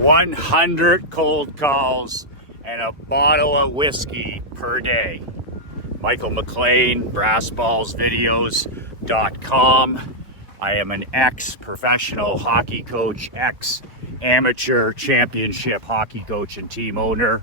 100 cold calls and a bottle of whiskey per day. Michael McLean, BrassBallsVideos.com. I am an ex-professional hockey coach, ex-amateur championship hockey coach and team owner.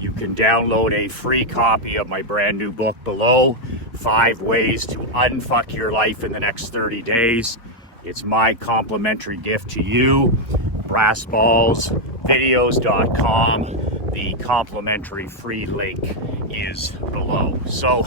You can download a free copy of my brand new book below, 5 Ways to Unfuck Your Life in the Next 30 Days. It's my complimentary gift to you. BrassBallsVideos.com. The complimentary free link is below. So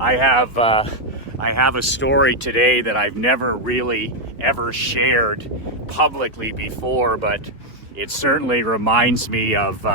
I have a story today that I've never really ever shared publicly before, but it certainly reminds me of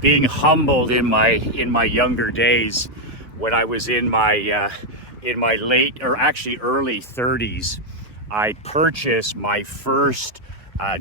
being humbled in my younger days when I was in my late, or actually early 30s. I purchased my first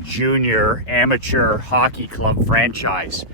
junior amateur hockey club franchise.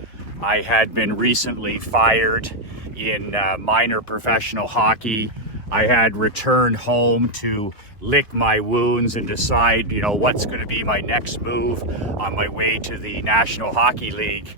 I had been recently fired in minor professional hockey. I had returned home to lick my wounds and decide, what's going to be my next move on my way to the National Hockey League.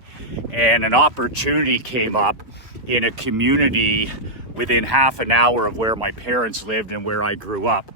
And an opportunity came up in a community within half an hour of where my parents lived and where I grew up.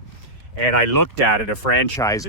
And I looked at it, a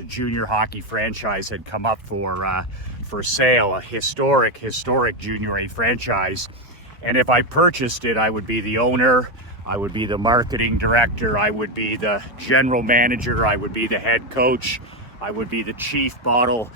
junior hockey franchise had come up for sale, a historic junior A franchise. And if I purchased it, I would be the owner, I would be the marketing director, I would be the general manager, I would be the head coach, I would be the chief bottle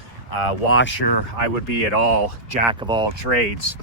washer, I would be it all, jack of all trades.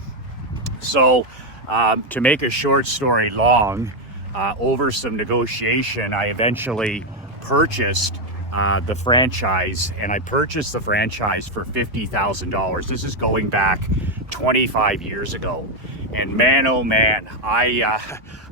So to make a short story long, over some negotiation, I eventually purchased the franchise, and I purchased the franchise for $50,000. This is going back 25 years ago. And man, oh man,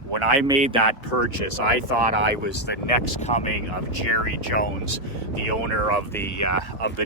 when I made that purchase, I thought I was the next coming of Jerry Jones, the owner of the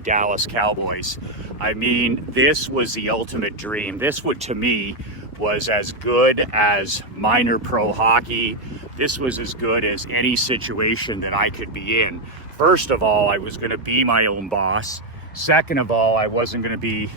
Dallas Cowboys. I mean, this was the ultimate dream. This would, to me, was as good as minor pro hockey. This was as good as any situation that I could be in. First of all, I was going to be my own boss. Second of all, I wasn't going to be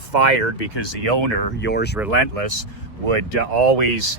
fired because the owner, Yours Relentless, would always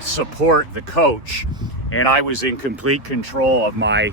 support the coach. And I was in complete control of my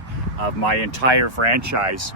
entire franchise.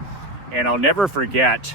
And I'll never forget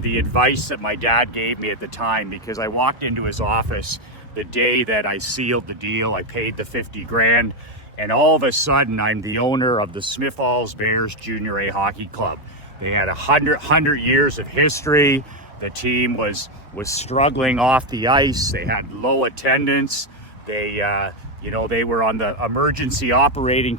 the advice that my dad gave me at the time, because I walked into his office the day that I sealed the deal. I paid the 50 grand, and all of a sudden I'm the owner of the Smith Falls Bears Junior A Hockey Club. They had 100 years of history. The team was struggling off the ice. They had low attendance. They were on the emergency operating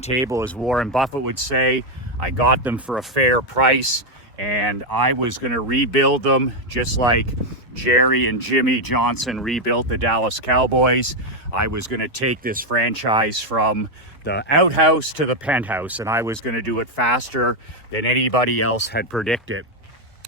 table, as Warren Buffett would say. I got them for a fair price, and I was going to rebuild them just like Jerry and Jimmy Johnson rebuilt the Dallas Cowboys. I was going to take this franchise from the outhouse to the penthouse, and I was going to do it faster than anybody else had predicted.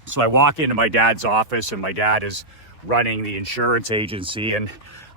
So I walk into my dad's office, and my dad is running the insurance agency, and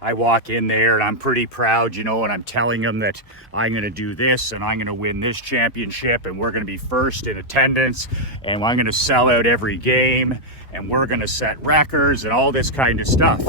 I walk in there and I'm pretty proud, and I'm telling him that I'm going to do this and I'm going to win this championship, and we're going to be first in attendance, and I'm going to sell out every game, and we're going to set records and all this kind of stuff.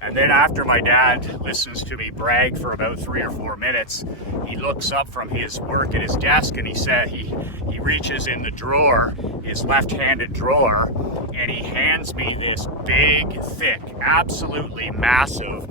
And then after my dad listens to me brag for about 3 or 4 minutes, he looks up from his work at his desk, and he reaches in the drawer, his left-handed drawer, and he hands me this big, thick, absolutely massive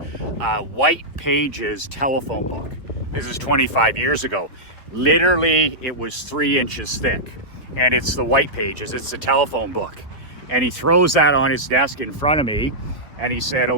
white pages telephone book. This is 25 years ago. Literally, it was 3 inches thick, and it's the white pages, it's the telephone book. And he throws that on his desk in front of me, and he said,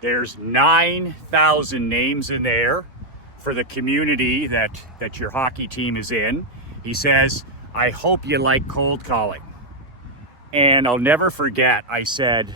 there's 9,000 names in there for the community that your hockey team is in. He says, I hope you like cold calling. And I'll never forget, I said,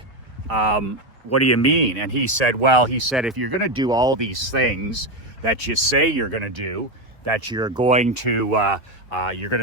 what do you mean? And he said, if you're going to do all these things that you say you're going to do, that you're going to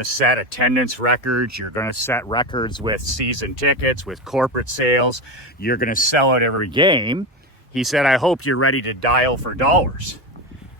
set attendance records, you're going to set records with season tickets, with corporate sales, you're going to sell out every game. He said, I hope you're ready to dial for dollars.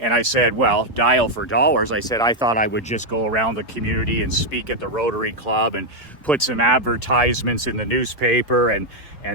And I said, well, dial for dollars. I said, I thought I would just go around the community and speak at the Rotary Club and put some advertisements in the newspaper and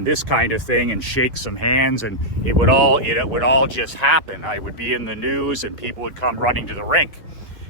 this kind of thing and shake some hands, and it would all just happen. I would be in the news and people would come running to the rink.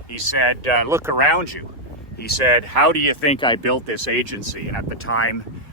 He said, look around you. He said, how do you think I built this agency? And at the time,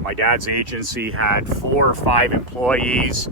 my dad's agency had 4 or 5 employees.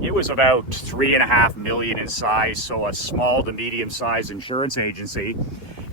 It was about $3.5 million in size, so a small to medium-sized insurance agency.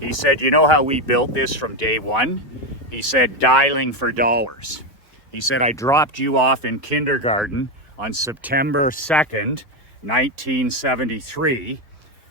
He said, you know how we built this from day one? He said, dialing for dollars. He said, I dropped you off in kindergarten on September 2nd, 1973.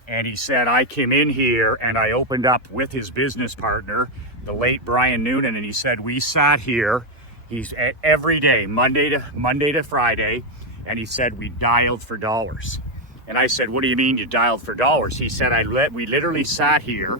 And he said, I came in here and I opened up with his business partner, the late Brian Noonan, and he said, we sat here, he's every day, Monday to Friday, and he said, we dialed for dollars. And I said, what do you mean you dialed for dollars? He said, we literally sat here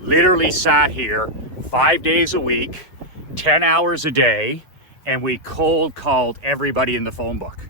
5 days a week, 10 hours a day, and we cold called everybody in the phone book.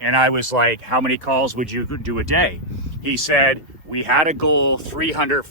And I was like, how many calls would you do a day? He said, we had a goal 300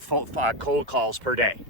cold calls per day.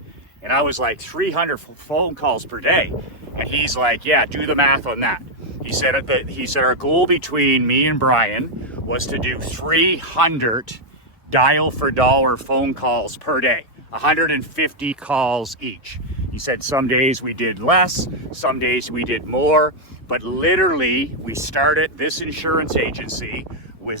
And I was like, 300 phone calls per day? And he's like, yeah, do the math on that. He said our goal between me and Brian was to do 300 dial for dollar phone calls per day, 150 calls each. He said some days we did less, some days we did more, but literally we started this insurance agency with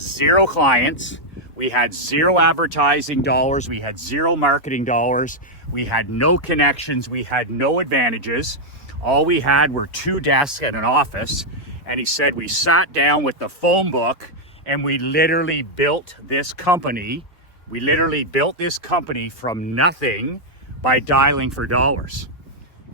0 clients. We had 0 advertising dollars. We had 0 marketing dollars. We had no connections. We had no advantages. All we had were 2 desks and an office. And he said we sat down with the phone book and we literally built this company. We literally built this company from nothing by dialing for dollars.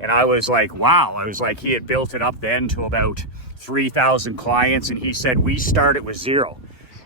And I was like, wow. I was like, he had built it up then to about 3,000 clients. And he said, we started with 0.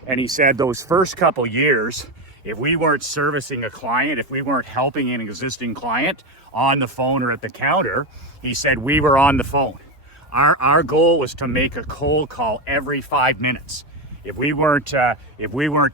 And he said those first couple years, if we weren't servicing a client, if we weren't helping an existing client on the phone or at the counter, he said we were on the phone. Our goal was to make a cold call every 5 minutes. If we weren't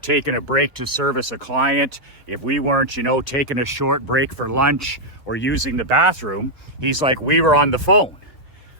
taking a break to service a client, if we weren't, taking a short break for lunch or using the bathroom, he's like, we were on the phone.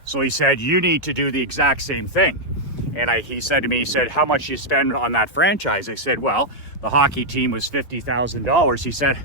So he said, you need to do the exact same thing. And he said to me, he said, how much you spend on that franchise? I said, well, the hockey team was $50,000. He said,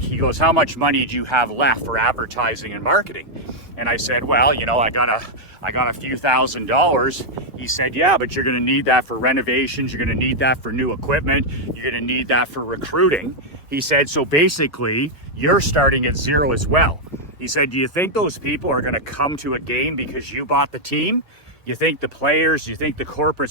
he goes, how much money do you have left for advertising and marketing? And I said, well, I got a few $1,000s. He said, yeah, but you're going to need that for renovations. You're going to need that for new equipment. You're going to need that for recruiting. He said, so basically, you're starting at 0 as well. He said, do you think those people are going to come to a game because you bought the team? You think the players, you think the corporate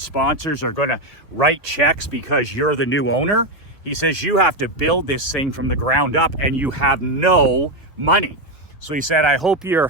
sponsors are going to write checks because you're the new owner? He says, you have to build this thing from the ground up and you have no money. So he said, I hope you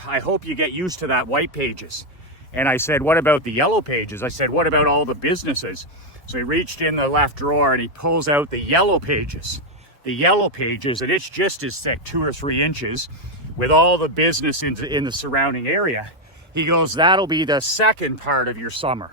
get used to that white pages. And I said, what about the yellow pages? I said, what about all the businesses? So he reached in the left drawer and he pulls out the yellow pages. The yellow pages, and it's just as thick, 2 or 3 inches, with all the business in the surrounding area. He goes, that'll be the second part of your summer.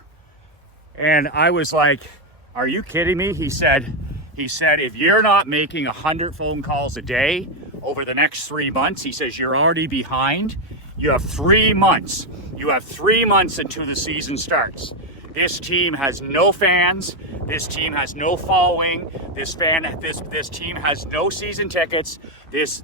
And I was like, are you kidding me? He said, if you're not making 100 phone calls a day over the next 3 months, he says, you're already behind. You have 3 months. You have 3 months until the season starts. This team has no fans. This team has no following. This team has no season tickets. This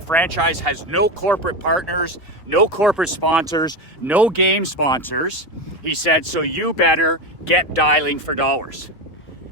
franchise has no corporate partners, no corporate sponsors, no game sponsors. He said, so you better get dialing for dollars.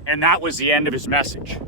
And that was the end of his message.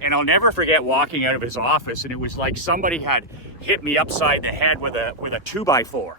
And I'll never forget walking out of his office, and it was like somebody had hit me upside the head with a 2x4.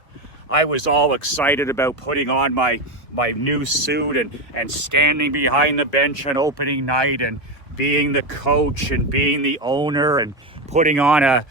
I was all excited about putting on my new suit and standing behind the bench on opening night and being the coach and being the owner and putting on a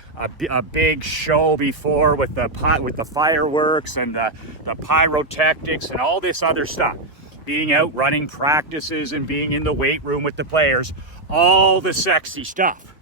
big show before with the fireworks and the pyrotechnics and all this other stuff. Being out running practices and being in the weight room with the players, all the sexy stuff.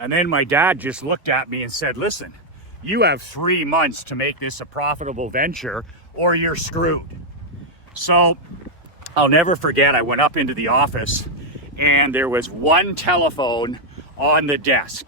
And then my dad just looked at me and said, listen, you have 3 months to make this a profitable venture or you're screwed. So I'll never forget, I went up into the office and there was one telephone on the desk.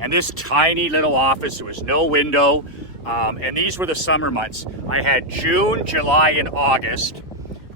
And this tiny little office, there was no window, and these were the summer months. I had June, July, and August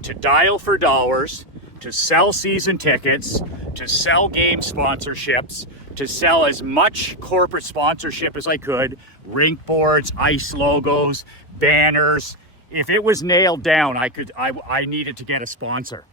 to dial for dollars, to sell season tickets, to sell game sponsorships, to sell as much corporate sponsorship as I could, rink boards, ice logos, banners. If it was nailed down, I needed to get a sponsor.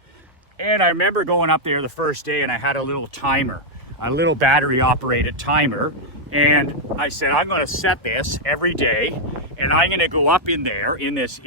And I remember going up there the first day and I had a little timer, a little battery operated timer. And I said, I'm going to set this every day and I'm going to go up in there in this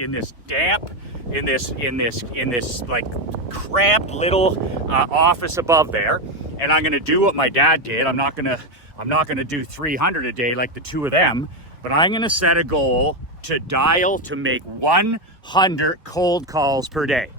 damp, in this like cramped little office above there. And I'm going to do what my dad did. I'm not going to do 300 a day like the two of them, but I'm going to set a goal to dial to make 100 cold calls per day.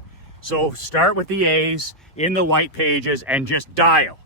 So start with the A's in the white pages and just dial.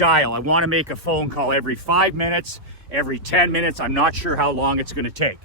I want to make a phone call every 5 minutes, every 10 minutes. I'm not sure how long it's going to take.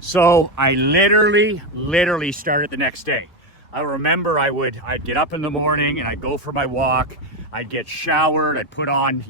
So I literally started the next day. I remember I'd get up in the morning and I'd go for my walk. I'd get showered. I'd put on,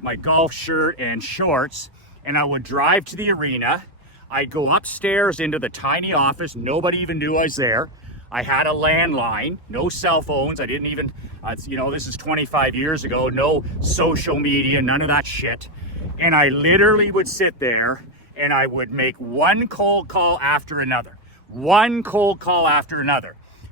my golf shirt and shorts, and I would drive to the arena. I'd go upstairs into the tiny office. Nobody even knew I was there. I had a landline, no cell phones. I didn't even, this is 25 years ago, no social media, none of that shit. And I literally would sit there and I would make one cold call after another,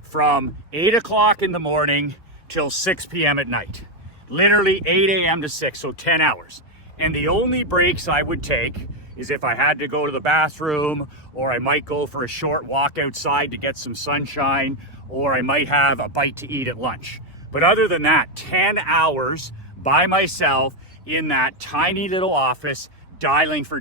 from 8 o'clock in the morning till 6 p.m. at night. Literally 8 a.m. to 6, so 10 hours. And the only breaks I would take is if I had to go to the bathroom, or I might go for a short walk outside to get some sunshine, or I might have a bite to eat at lunch. But other than that, 10 hours by myself in that tiny little office dialing for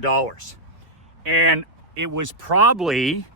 dollars. And it was probably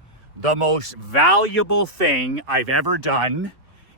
the most valuable thing I've ever done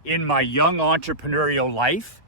in my young entrepreneurial life.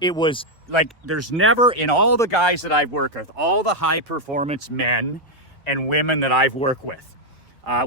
It was like, there's never, in all the guys that I've worked with, all the high performance men and women that I've worked with,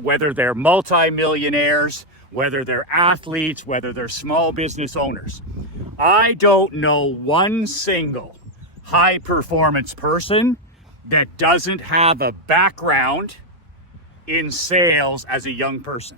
whether they're multimillionaires, whether they're athletes, whether they're small business owners, I don't know one single high performance person that doesn't have a background in sales as a young person.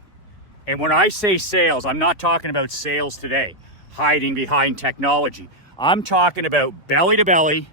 And when I say sales, I'm not talking about sales today, hiding behind technology. I'm talking about belly to belly,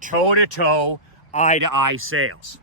toe to toe, eye to eye sales.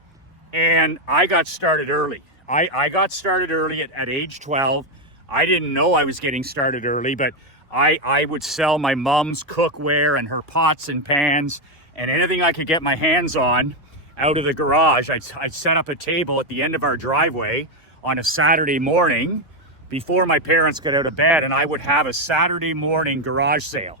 And I got started early. I got started early at age 12. I didn't know I was getting started early, but I would sell my mom's cookware and her pots and pans and anything I could get my hands on out of the garage. I'd set up a table at the end of our driveway on a Saturday morning before my parents got out of bed, and I would have a Saturday morning garage sale.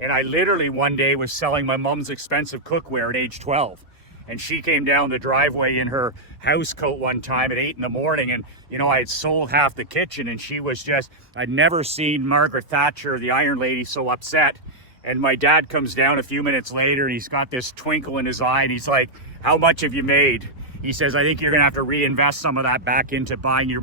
And I literally one day was selling my mom's expensive cookware at age 12. And she came down the driveway in her house coat one time at 8 in the morning. And, I had sold half the kitchen, and she was I'd never seen Margaret Thatcher, the Iron Lady, so upset. And my dad comes down a few minutes later and he's got this twinkle in his eye and he's like, "How much have you made?" He says, "I think you're gonna have to reinvest some of that back into buying your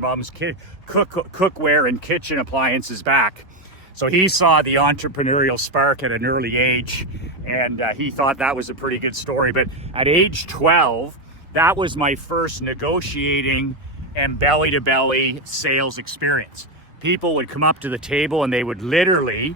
mom's cookware and kitchen appliances back." So he saw the entrepreneurial spark at an early age, and he thought that was a pretty good story. But at age 12, that was my first negotiating and belly-to-belly sales experience. People would come up to the table and they would literally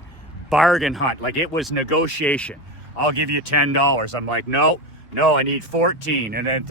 bargain hunt, like it was negotiation. "I'll give you $10. I'm like, no, I need 14. And then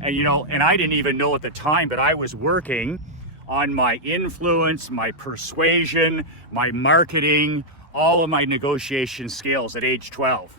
and I didn't even know at the time, but I was working on my influence, my persuasion, my marketing, all of my negotiation skills at age 12.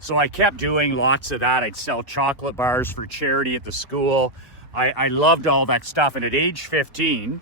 So I kept doing lots of that. I'd sell chocolate bars for charity at the school. I loved all that stuff. And at age 15,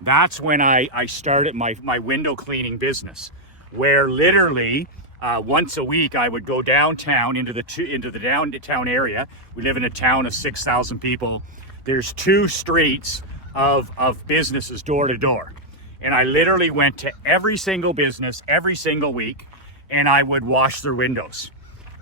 that's when I started my window cleaning business, where literally once a week I would go downtown into the downtown area. We live in a town of 6,000 people. There's 2 streets of businesses door to door. And I literally went to every single business every single week, and I would wash their windows.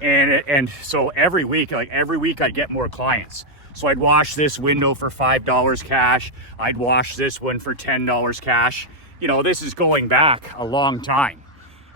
And so every week I'd get more clients. So I'd wash this window for $5 cash. I'd wash this one for $10 cash. This is going back a long time.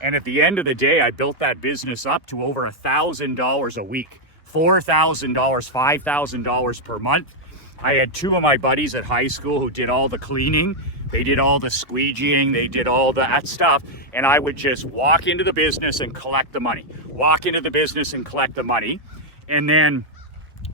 And at the end of the day, I built that business up to over $1,000 a week, $4,000, $5,000 per month. I had two of my buddies at high school who did all the cleaning. They did all the squeegeeing, they did all that stuff. And I would just walk into the business and collect the money. Walk into the business and collect the money. And then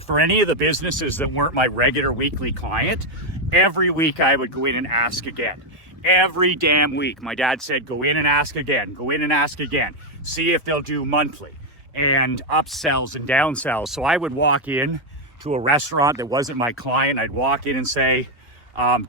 for any of the businesses that weren't my regular weekly client, every week I would go in and ask again. Every damn week. My dad said, go in and ask again, go in and ask again. See if they'll do monthly and upsells and downsells. So I would walk in to a restaurant that wasn't my client. I'd walk in and say,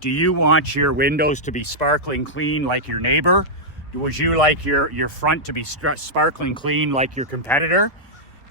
do you want your windows to be sparkling clean like your neighbor? Would you like your front to be sparkling clean like your competitor?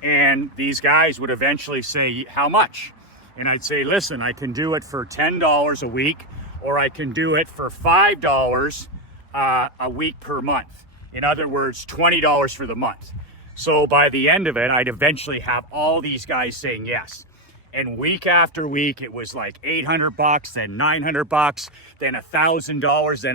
And these guys would eventually say, how much? And I'd say, listen, I can do it for $10 a week, or I can do it for $5 a week per month. In other words, $20 for the month. So by the end of it, I'd eventually have all these guys saying yes. And week after week, it was like $800, then $900, then $1,000, then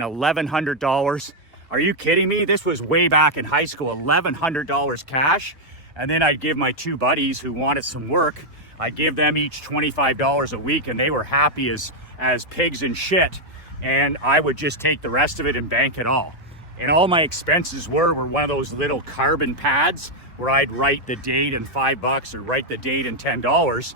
$1,100. Are you kidding me? This was way back in high school, $1,100 cash. And then I'd give my two buddies who wanted some work, I'd give them each $25 a week, and they were happy as pigs in shit. And I would just take the rest of it and bank it all. And all my expenses were one of those little carbon pads where I'd write the date and $5 or write the date and $10,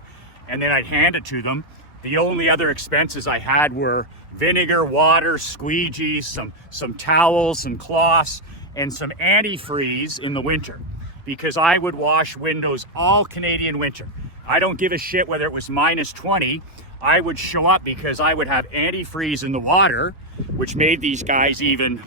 and then I'd hand it to them. The only other expenses I had were vinegar, water, squeegees, some towels, some cloths, and some antifreeze in the winter, because I would wash windows all Canadian winter. I don't give a shit whether it was -20. I would show up because I would have antifreeze in the water, which made these guys even,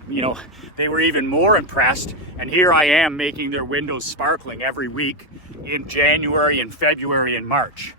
they were even more impressed. And here I am making their windows sparkling every week in January and February and March.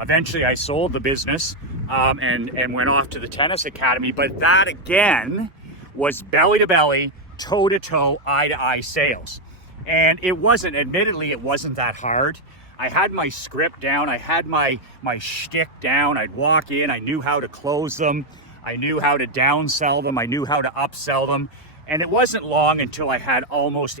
Eventually I sold the business and went off to the tennis academy. But that again was belly to belly, toe to toe, eye to eye sales. And admittedly, it wasn't that hard. I had my script down. I had my shtick down. I'd walk in. I knew how to close them. I knew how to downsell them. I knew how to upsell them. And it wasn't long until I had almost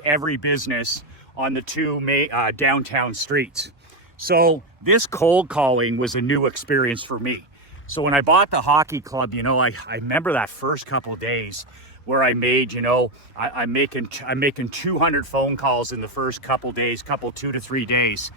every business on the two downtown streets. So this cold calling was a new experience for me. So when I bought the hockey club, I remember that first couple of days where I made, I'm making 200 phone calls in the first couple days, 2 to 3 days.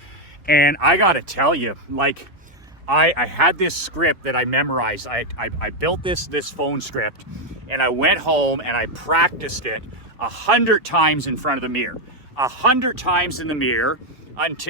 And I got to tell you, I had this script that I memorized. I built this phone script, and I went home and I practiced it 100 times in front of the mirror, 100 times in the mirror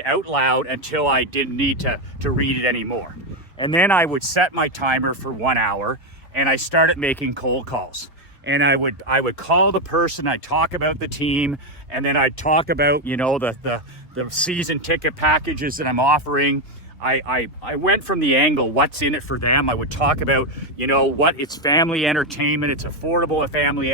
out loud until I didn't need to read it anymore. And then I would set my timer for 1 hour, and I started making cold calls. And I would call the person, I'd talk about the team, and then I'd talk about, the season ticket packages that I'm offering. I went from the angle, what's in it for them. I would talk about, what it's family entertainment, it's affordable family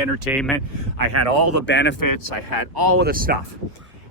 entertainment. I had all the benefits, I had all of the stuff.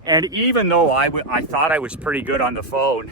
And even though I thought I was pretty good on the phone,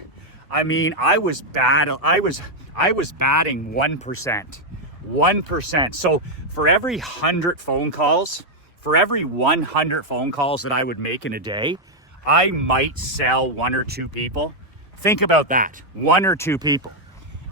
I was bad. I was batting 1%. 1%. So for every 100 phone calls, for every 100 phone calls that I would make in a day, I might sell 1 or 2 people. Think about that, 1 or 2 people.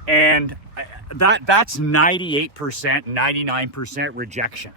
And that's 98%, 99% rejection.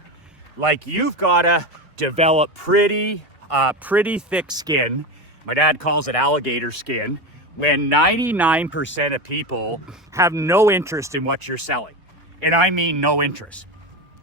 You've got to develop pretty thick skin. My dad calls it alligator skin, when 99% of people have no interest in what you're selling. And I mean no interest.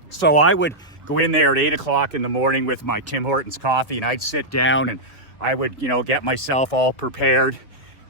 So I would go in there at 8 o'clock in the morning with my Tim Hortons coffee, and I'd sit down and I would, get myself all prepared,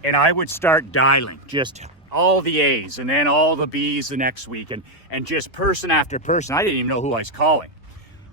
and I would start dialing just all the A's and then all the B's the next week, and just person after person. I didn't even know who I was calling.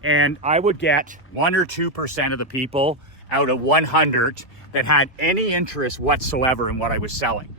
And I would get 1 or 2% of the people out of 100 that had any interest whatsoever in what I was selling.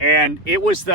And it was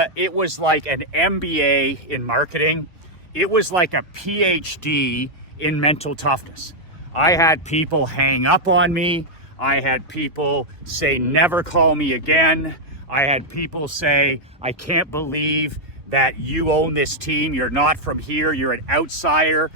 like an MBA in marketing. It was like a PhD in mental toughness. I had people hang up on me. I had people say, never call me again. I had people say, I can't believe that you own this team. You're not from here. You're an outsider,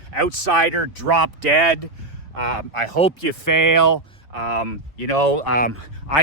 drop dead. I hope you fail. I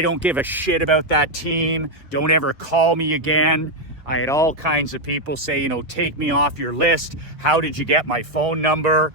don't give a shit about that team. Don't ever call me again. I had all kinds of people say, take me off your list. How did you get my phone number?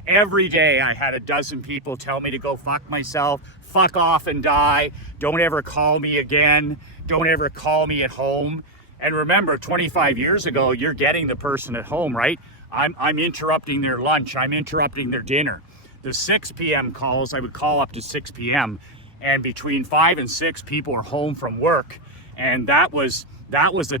Every day I had a dozen people tell me to go fuck myself, fuck off and die. Don't ever call me again. Don't ever call me at home. And remember, 25 years ago, you're getting the person at home, right? I'm interrupting their lunch. I'm interrupting their dinner. The 6 p.m. calls, I would call up to 6 p.m. and between 5 and 6, people are home from work. And that was the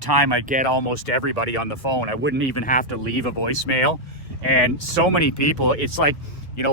time I'd get almost everybody on the phone. I wouldn't even have to leave a voicemail. And so many people, it's like,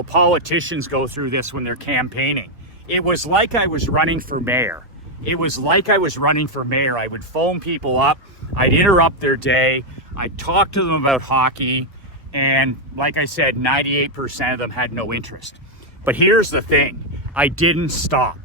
politicians go through this when they're campaigning. It was like I was running for mayor. I would phone people up. I'd interrupt their day. I'd talk to them about hockey. And like I said, 98% of them had no interest. But here's the thing. I didn't stop.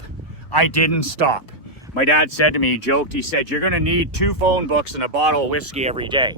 My dad said to me, he joked, he said, you're going to need 2 phone books and a bottle of whiskey every day.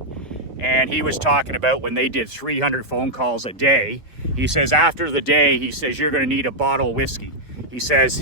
And he was talking about when they did 300 phone calls a day. He says, after the day, he says, you're going to need a bottle of whiskey. He says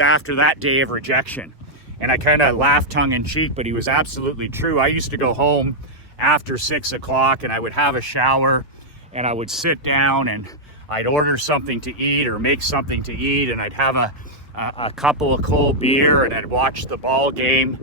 after that day of rejection. And I kind of laughed tongue in cheek, but he was absolutely true. I used to go home after 6 o'clock and I would have a shower and I would sit down and I'd order something to eat or make something to eat, and I'd have a couple of cold beer and I'd watch the ball game.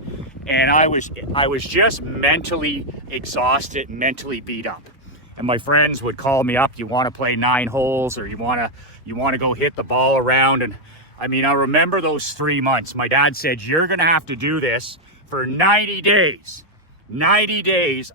And I was just mentally exhausted, mentally beat up. And my friends would call me up, you want to play 9 holes, or you want to go hit the ball around. And I remember those 3 months. My dad said, you're going to have to do this for 90 days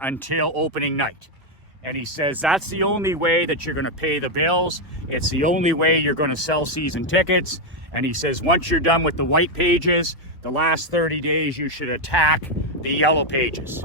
until opening night. And he says, that's the only way that you're going to pay the bills. It's the only way you're going to sell season tickets. And he says, once you're done with the white pages, the last 30 days, you should attack the yellow pages.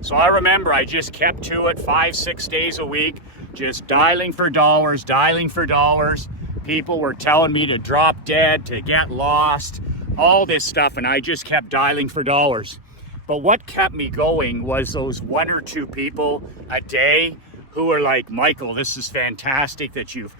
So I remember I just kept to it 5-6 days a week, just dialing for dollars. People were telling me to drop dead, to get lost, all this stuff. And I just kept dialing for dollars. But what kept me going was those 1 or 2 people a day who were like, Michael, this is fantastic that you've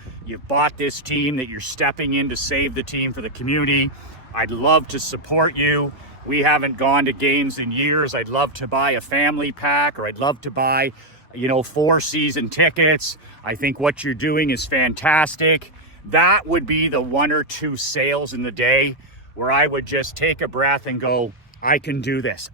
bought this team, that you're stepping in to save the team for the community. I'd love to support you. We haven't gone to games in years. I'd love to buy a family pack, or I'd love to buy, 4 season tickets. I think what you're doing is fantastic. That would be the 1 or 2 sales in the day where I would just take a breath and go, I can do this.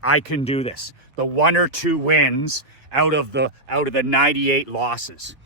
The 1 or 2 wins out of the 98 losses.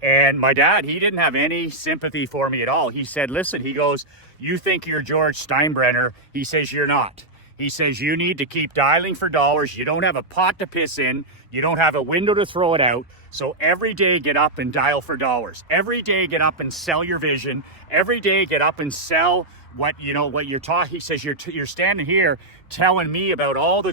And my dad, he didn't have any sympathy for me at all. He said, listen, he goes, you think you're George Steinbrenner. He says, you're not. He says, you need to keep dialing for dollars. You don't have a pot to piss in. You don't have a window to throw it out. So every day get up and dial for dollars. Every day get up and sell your vision. Every day get up and sell what you're talking. He says, you're standing here telling me about all the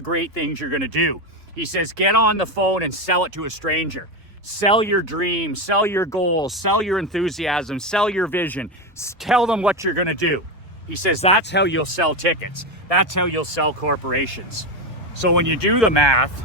great things you're going to do. He says, get on the phone and sell it to a stranger. Sell your dreams, sell your goals, sell your enthusiasm, sell your vision. Tell them what you're going to do. He says, that's how you'll sell tickets. That's how you'll sell corporations. So when you do the math,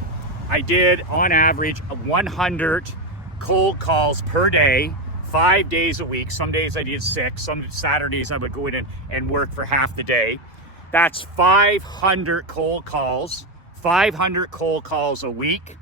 I did on average 100 cold calls per day, 5 days a week. Some days I did 6. Some Saturdays I would go in and work for half the day. That's 500 cold calls a week.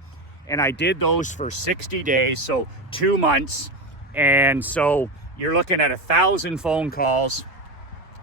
And I did those for 60 days, so 2 months. And so you're looking at 1,000 phone calls.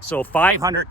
So 500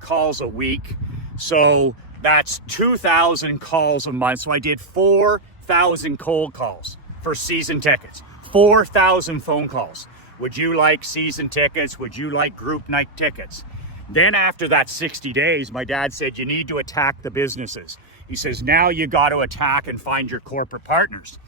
calls a week. So that's 2,000 calls a month. So I did 4,000 cold calls for season tickets. 4,000 phone calls. Would you like season tickets? Would you like group night tickets? Then after that 60 days, my dad said, you need to attack the businesses. He says, now you got to attack and find your corporate partners.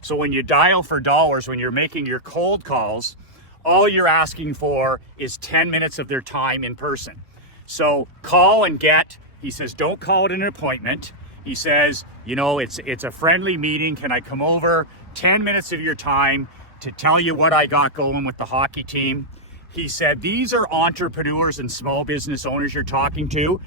So when you dial for dollars, when you're making your cold calls, all you're asking for is 10 minutes of their time in person. So call and get, he says, don't call it an appointment. He says, it's a friendly meeting. Can I come over 10 minutes of your time to tell you what I got going with the hockey team? He said, these are entrepreneurs and small business owners you're talking to.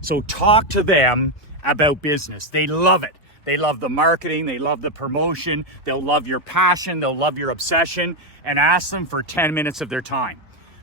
So talk to them about business. They love it. They love the marketing, they love the promotion, they'll love your passion, they'll love your obsession, and ask them for 10 minutes of their time.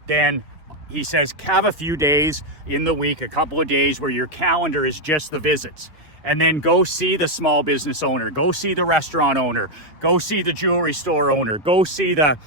Then he says, have a few days in the week, a couple of days where your calendar is just the visits. And then go see the small business owner, go see the restaurant owner, go see the jewelry store owner, go see the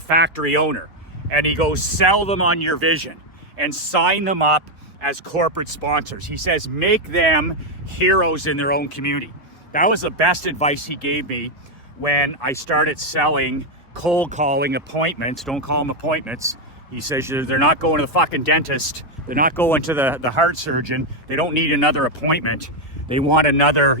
factory owner. And he goes, sell them on your vision and sign them up as corporate sponsors. He says, make them heroes in their own community. That was the best advice he gave me when I started selling cold calling appointments. Don't call them appointments. He says, they're not going to the fucking dentist. They're not going to the heart surgeon. They don't need another appointment. They want another,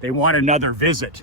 they want another visit.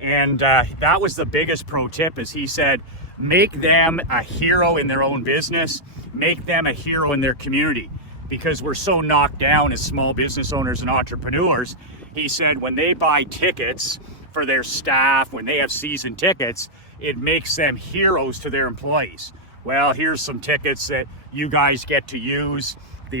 And that was the biggest pro tip, is he said, make them a hero in their own business, make them a hero in their community. Because we're so knocked down as small business owners and entrepreneurs, he said, when they buy tickets for their staff, when they have season tickets, it makes them heroes to their employees. Well, here's some tickets that you guys get to use, the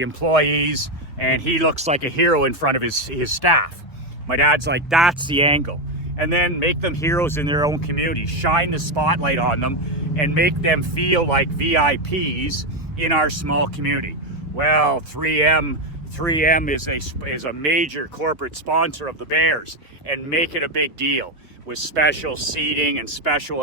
employees, and he looks like a hero in front of his staff. My dad's like, that's the angle. And then make them heroes in their own community, shine the spotlight on them, and make them feel like VIPs in our small community. Well, 3M is a major corporate sponsor of the Bears, and make it a big deal with special seating and special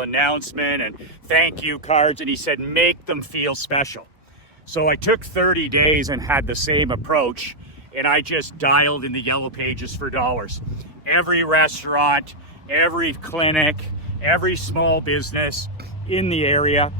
announcement and thank you cards. And he said, make them feel special. So I took 30 days and had the same approach, and I just dialed in the yellow pages for dollars. Every restaurant, every clinic, every small business in the area,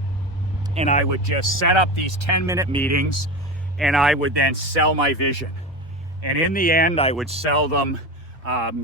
and I would just set up these 10-minute meetings, and I would then sell my vision. And in the end, I would sell them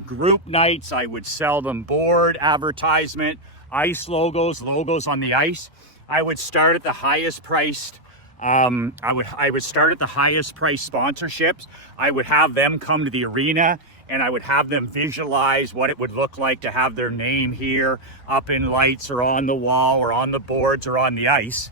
group nights, I would sell them board advertisement, ice logos on the ice. I would start at the highest priced I would start at the highest price sponsorships. I would have them come to the arena, and I would have them visualize what it would look like to have their name here up in lights or on the wall or on the boards or on the ice.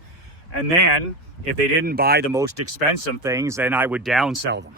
And then if they didn't buy the most expensive things, then I would downsell them.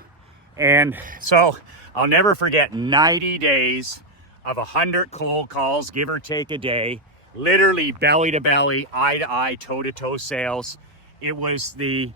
And so I'll never forget 90 days of 100 cold calls, give or take a day, literally belly to belly, eye to eye, toe to toe sales. It was the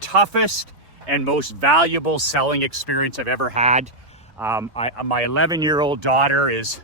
toughest and most valuable selling experience I've ever had. My 11-year-old daughter is,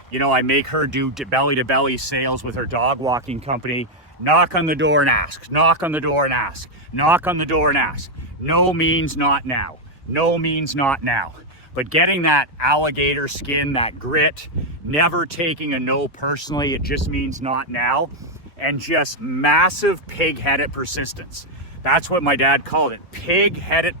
I make her do belly to belly sales with her dog walking company. Knock on the door and ask, knock on the door and ask, knock on the door and ask. No means not now. No means not now. But getting that alligator skin, that grit, never taking a no personally, it just means not now. And just massive pig-headed persistence. That's what my dad called it, pig-headed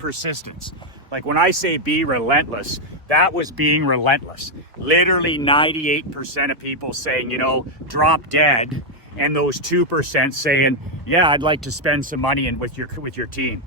persistence. Like when I say be relentless, that was being relentless. Literally 98% of people saying, drop dead, and those 2% saying, yeah, I'd like to spend some money with your team.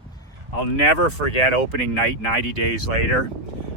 I'll never forget opening night 90 days later.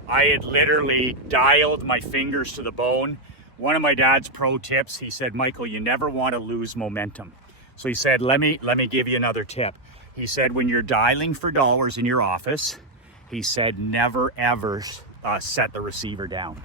I had literally dialed my fingers to the bone. One of my dad's pro tips, he said, Michael, you never want to lose momentum. So he said, let me give you another tip. He said, when you're dialing for dollars in your office, he said, never ever set the receiver down.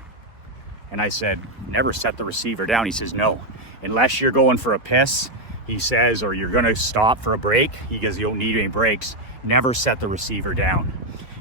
And I said, never set the receiver down. He says, no, unless you're going for a piss, he says, or you're going to stop for a break. He goes, you don't need any breaks. Never set the receiver down.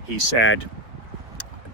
He said,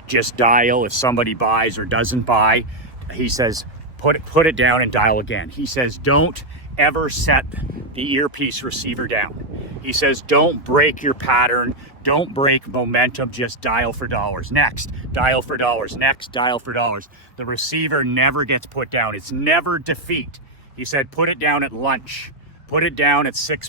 just dial if somebody buys or doesn't buy. He says, put it down and dial again. He says, don't ever set the earpiece receiver down. He says, don't break your pattern. Don't break momentum. Just dial for dollars. Next, dial for dollars. Next, dial for dollars. The receiver never gets put down. It's never defeat. He said, put it down at lunch. Put it down at 6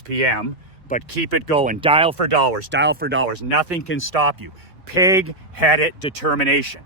p.m., but keep it going. Dial for dollars. Dial for dollars. Nothing can stop you. Pig-headed determination.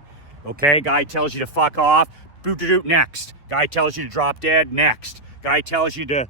Okay, guy tells you to fuck off. Next. Guy tells you to drop dead. Next. Guy tells you to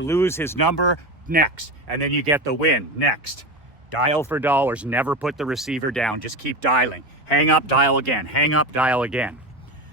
lose his number. Next. And then you get the win. Next. Dial for dollars. Never put the receiver down. Just keep dialing. Hang up, dial again. Hang up, dial again.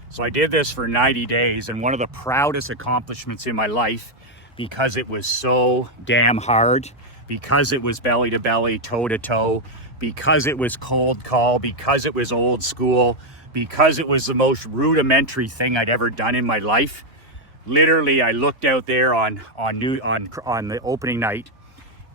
So I did this for 90 days, and one of the proudest accomplishments in my life, because it was so damn hard, because it was belly to belly, toe to toe, because it was cold call, because it was old school, because it was the most rudimentary thing I'd ever done in my life. Literally, I looked out there on the opening night,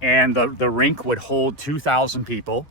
and the rink would hold 2,000 people.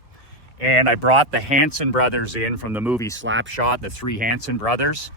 And I brought the Hanson brothers in from the movie Slapshot, the three Hanson brothers,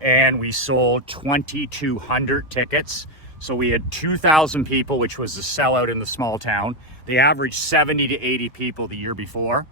and we sold 2,200 tickets. So we had 2,000 people, which was a sellout in the small town. They averaged 70 to 80 people the year before.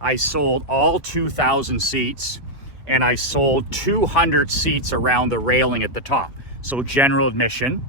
I sold all 2,000 seats, and I sold 200 seats around the railing at the top. So general admission.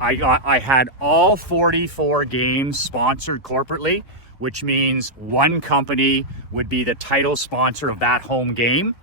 I had all 44 games sponsored corporately, which means one company would be the title sponsor of that home game,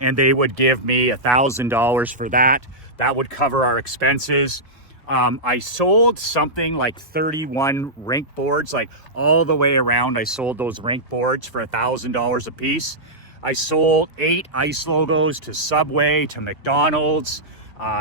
and they would give me $1,000 for that. That would cover our expenses. I sold something like 31 rink boards, like all the way around. I sold those rink boards for $1,000 a piece. I sold 8 ice logos to Subway, to McDonald's.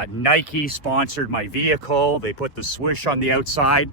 Nike sponsored my vehicle. They put the swoosh on the outside.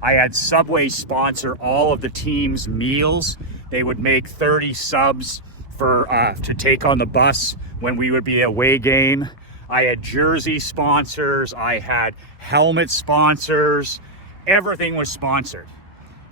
I had Subway sponsor all of the team's meals. They would make 30 subs to take on the bus when we would be away game. I had jersey sponsors. I had helmet sponsors. Everything was sponsored.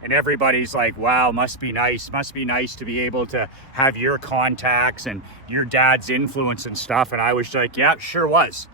And everybody's like, wow, must be nice to be able to have your contacts and your dad's influence and stuff. And I was like, yeah, sure was.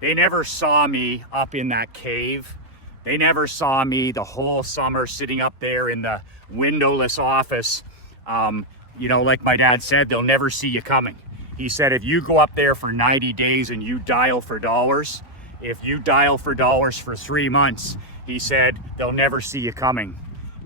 They never saw me up in that cave. They never saw me the whole summer sitting up there in the windowless office. Like my dad said, they'll never see you coming. He said, if you go up there for 90 days and you dial for dollars, if you dial for dollars for 3 months, he said, they'll never see you coming.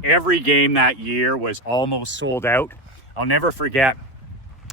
Every game that year was almost sold out. I'll never forget,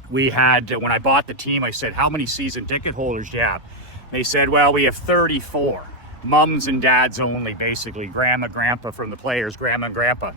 when I bought the team, I said, how many season ticket holders do you have? They said, well, we have 34. Mums and dads only, basically. Grandma, grandpa from the players, grandma and grandpa.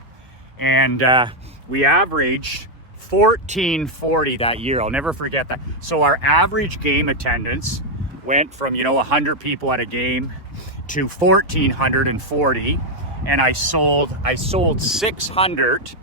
And we averaged 1,440 that year. I'll never forget that. So our average game attendance went from, 100 people at a game to 1,440. And I sold 600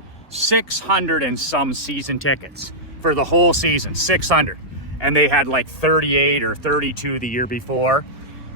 and some season tickets for the whole season, 600. And they had like 38 or 32 the year before.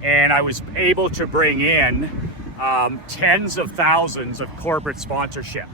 And I was able to bring in tens of thousands of corporate sponsorship.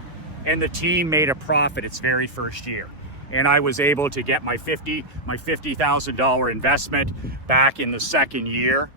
And the team made a profit its very first year. And I was able to get my $50,000 investment back in the second year.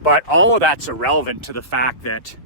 But all of that's irrelevant to the fact that,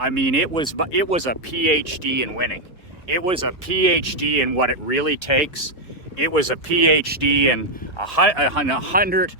it was a PhD in winning. It was a PhD in what it really takes. It was a PhD in 100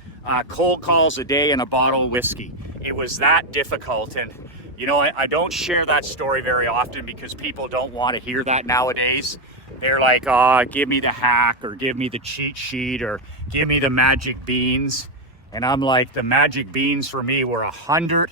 cold calls a day and a bottle of whiskey. It was that difficult. And, I don't share that story very often because people don't want to hear that nowadays. They're like, give me the hack, or give me the cheat sheet, or give me the magic beans. And I'm like, the magic beans for me were 100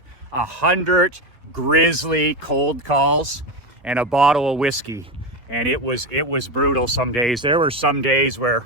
grizzly cold calls and a bottle of whiskey. And it was brutal some days. There were some days where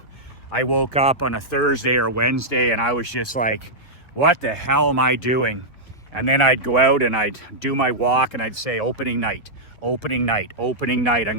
I woke up on a Thursday or Wednesday and I was just like, what the hell am I doing? And then I'd go out and I'd do my walk and I'd say, opening night, I'm going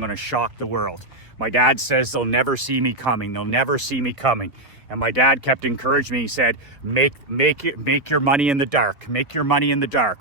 to shock the world. My dad says they'll never see me coming. And my dad kept encouraging me. He said, make your money in the dark. Make your money in the dark.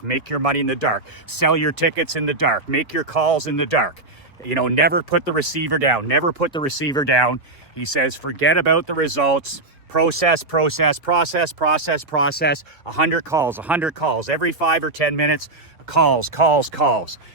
Sell your tickets in the dark. Make your calls in the dark. Never put the receiver down. He says, forget about the results. Process. 100 calls. Every 5 or 10 minutes, calls.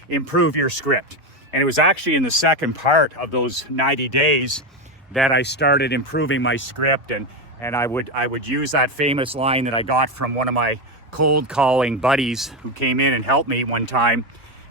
Improve your script. And it was actually in the second part of those 90 days that I started improving my script. And I would use that famous line that I got from one of my cold calling buddies who came in and helped me one time.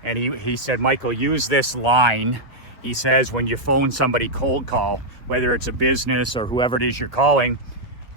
And he said, Michael, use this line. He says, when you phone somebody cold call, whether it's a business or whoever it is you're calling,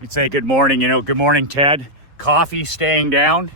you'd say, good morning, good morning, Ted. Coffee staying down?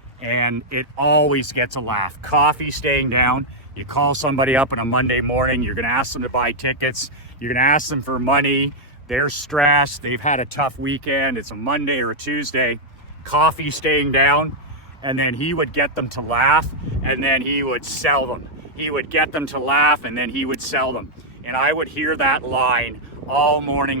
And it always gets a laugh. Coffee staying down. You call somebody up on a Monday morning, you're going to ask them to buy tickets. You're going to ask them for money. They're stressed. They've had a tough weekend. It's a Monday or a Tuesday. Coffee staying down. And then he would get them to laugh, and then he would sell them. He would get them to laugh, and then he would sell them. And I would hear that line all morning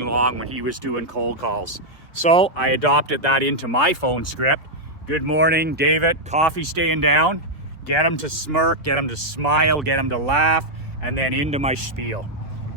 long when he was doing cold calls. So I adopted that into my phone script. Good morning, David. Coffee staying down. Get them to smirk, get them to smile, get them to laugh, and then into my spiel.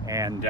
And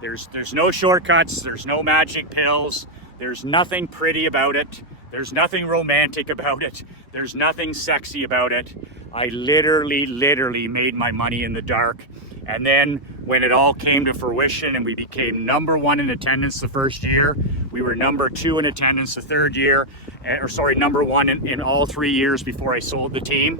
there's no shortcuts. There's no magic pills. There's nothing pretty about it. There's nothing romantic about it. There's nothing sexy about it. I literally made my money in the dark. And then when it all came to fruition and we became #1 in attendance the first year, we were #2 in attendance the third year, #1 in all 3 years before I sold the team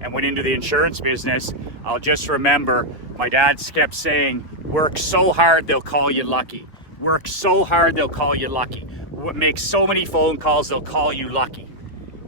and went into the insurance business. I'll just remember my dad kept saying, work so hard they'll call you lucky. Work so hard they'll call you lucky. Make so many phone calls they'll call you lucky.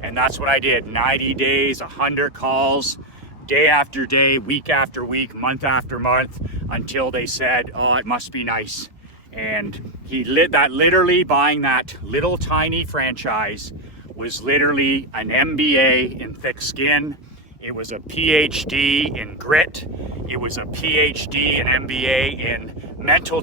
And that's what I did. 90 days, 100 calls, day after day, week after week, month after month, until they said, oh, it must be nice. And literally buying that little tiny franchise was literally an MBA in thick skin. It was a PhD in grit. It was a PhD and MBA in mental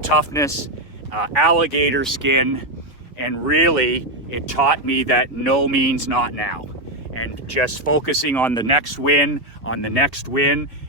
toughness, alligator skin. And really, it taught me that no means not now. And just focusing on the next win,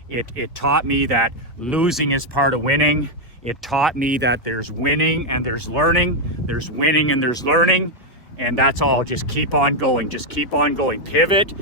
it taught me that losing is part of winning. It taught me that there's winning and there's learning. There's winning and there's learning. And that's all. Just keep on going. Just keep on going. Pivot.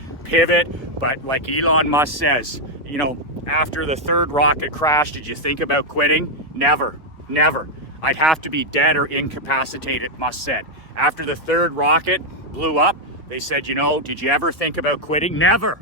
But like Elon Musk says, after the third rocket crash, did you think about quitting? Never. I'd have to be dead or incapacitated, Musk said. After the third rocket blew up, they said, did you ever think about quitting? Never.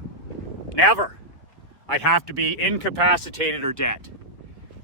I'd have to be incapacitated or dead.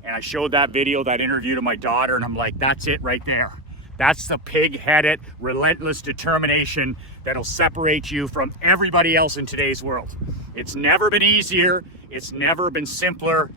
And I showed that video, that interview to my daughter, and I'm like, that's it right there. That's the pig-headed, relentless determination that'll separate you from everybody else in today's world. It's never been easier. It's never been simpler.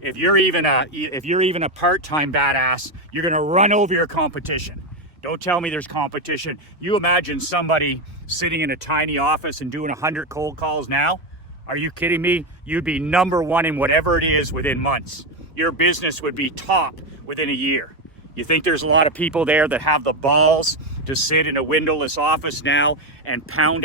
If you're even a part-time badass, you're gonna run over your competition. Don't tell me there's competition. You imagine somebody sitting in a tiny office and doing 100 cold calls now? Are you kidding me? You'd be #1 in whatever it is within months. Your business would be top within a year. You think there's a lot of people there that have the balls to sit in a windowless office now and pound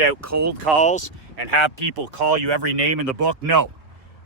out cold calls and have people call you every name in the book? No.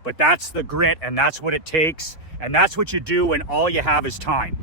But that's the grit, and that's what it takes, and that's what you do when all you have is time.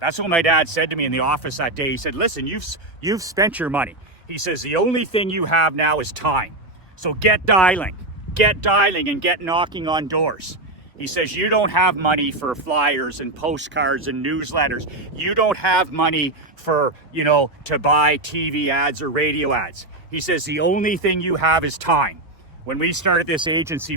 That's what my dad said to me in the office that day. He said, listen, you've spent your money. He says, the only thing you have now is time. So get dialing and get knocking on doors. He says, you don't have money for flyers and postcards and newsletters. You don't have money for, to buy TV ads or radio ads. He says, the only thing you have is time. When we started this agency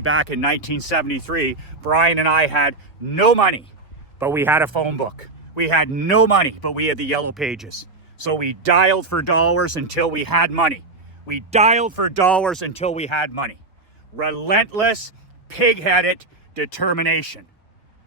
back in 1973, Brian and I had no money, but we had a phone book. We had no money, but we had the yellow pages. So we dialed for dollars until we had money. Relentless, pig-headed determination.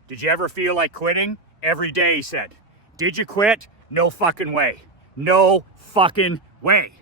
Did you ever feel like quitting? Every day, he said. Did you quit? No fucking way. No fucking way.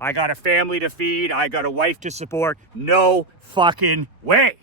I got a family to feed. I got a wife to support. No fucking way.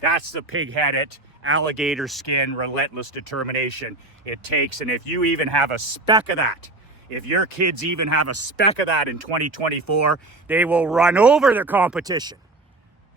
That's the pig-headed, alligator skin, relentless determination it takes. And if you even have a speck of that, if your kids even have a speck of that in 2024, they will run over their competition.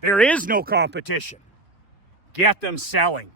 There is no competition. Get them selling.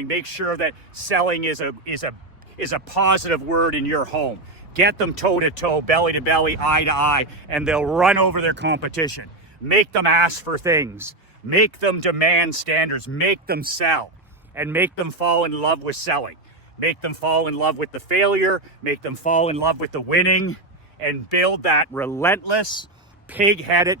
Make sure that selling is a positive word in your home. Get them toe to toe, belly to belly, eye to eye, and they'll run over their competition. Make them ask for things. Make them demand standards. Make them sell, and make them fall in love with selling. Make them fall in love with the failure. Make them fall in love with the winning, and build that relentless, pig-headed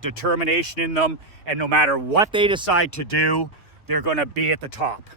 determination in them. And no matter what they decide to do, they're going to be at the top.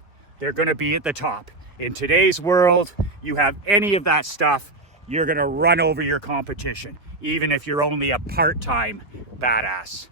In today's world, you have any of that stuff, you're going to run over your competition, even if you're only a part-time badass.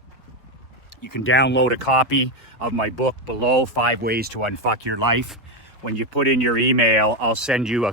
You can download a copy of my book below, 5 Ways to Unfuck Your Life. When you put in your email, I'll send you a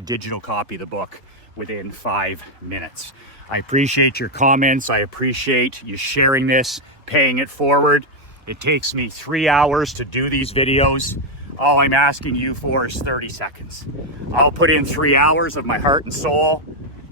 digital copy of the book within 5 minutes. I appreciate your comments. I appreciate you sharing this, paying it forward. It takes me 3 hours to do these videos. All I'm asking you for is 30 seconds. I'll put in 3 hours of my heart and soul.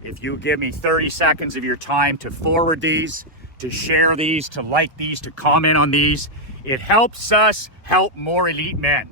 If you give me 30 seconds of your time to forward these, to share these, to like these, to comment on these, it helps us help more elite men.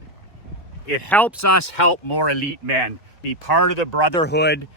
It helps us help more elite men. Be part of the brotherhood.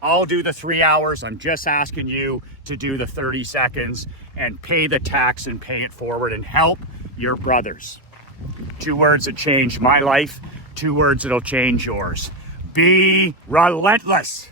I'll do the 3 hours. I'm just asking you to do the 30 seconds and pay the tax and pay it forward and help your brothers. 2 words that changed my life, 2 words that'll change yours. Be relentless.